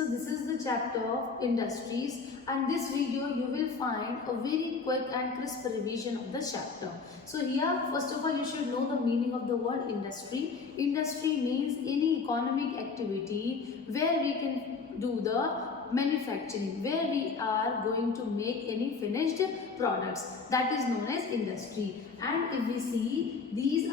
So this is the chapter of industries, and this video you will find a very quick and crisp revision of the chapter. So here first of all you should know the meaning of the word industry. Industry means any economic activity where we can do the manufacturing, where we are going to make any finished products, that is known as industry. And if we see, these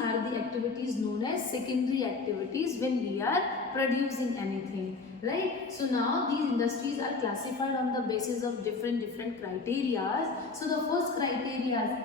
are the activities known as secondary activities when we are producing anything, right? So now these industries are classified on the basis of different criteria. So the first criteria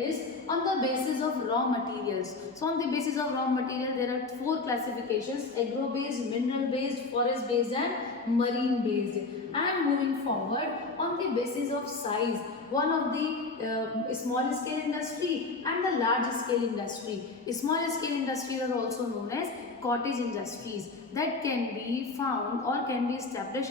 is on the basis of raw materials. So on the basis of raw material there are four classifications: agro based, mineral based, forest based and marine based. And moving forward, on the basis of size, one of the small scale industry and the large scale industry. Small scale industries are also known as cottage industries, that can be found or can be established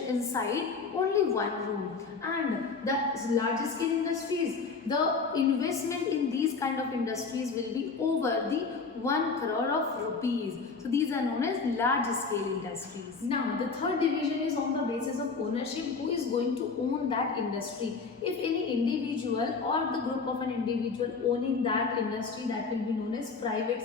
inside only one room. And the large scale industries, the investment in these kind of industries will be over the 1 crore of rupees. So these are known as large scale industries. Now the third division is on the basis of ownership, who is going to own that industry. If any individual or the group of an individual owning that industry, that will be known as private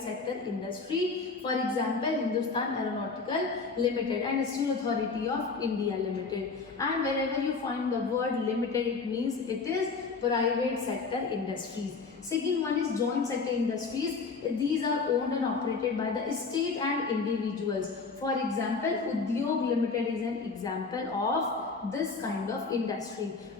sector industry. For example, Hindustan Aeronautical Limited and Steel Authority of India Limited. And wherever you find the word limited, it means it is private sector industries. Second one is joint sector industries. These are owned and operated by the state and individuals. For example, Udyog Limited is an example of this kind of industry.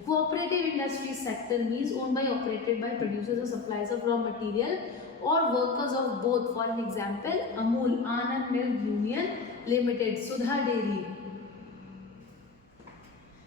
Cooperative industry sector means owned by, operated by producers or suppliers of raw material or workers of both. For an example, Amul, Anand Milk Union Limited, Sudha Dairy.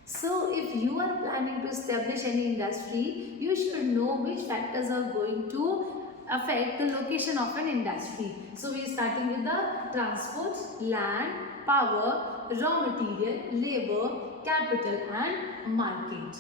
So if you are planning to establish any industry, you should know which factors are going to affect the location of an industry. So we are starting with the transport, land, power, raw material, labor, capital and market.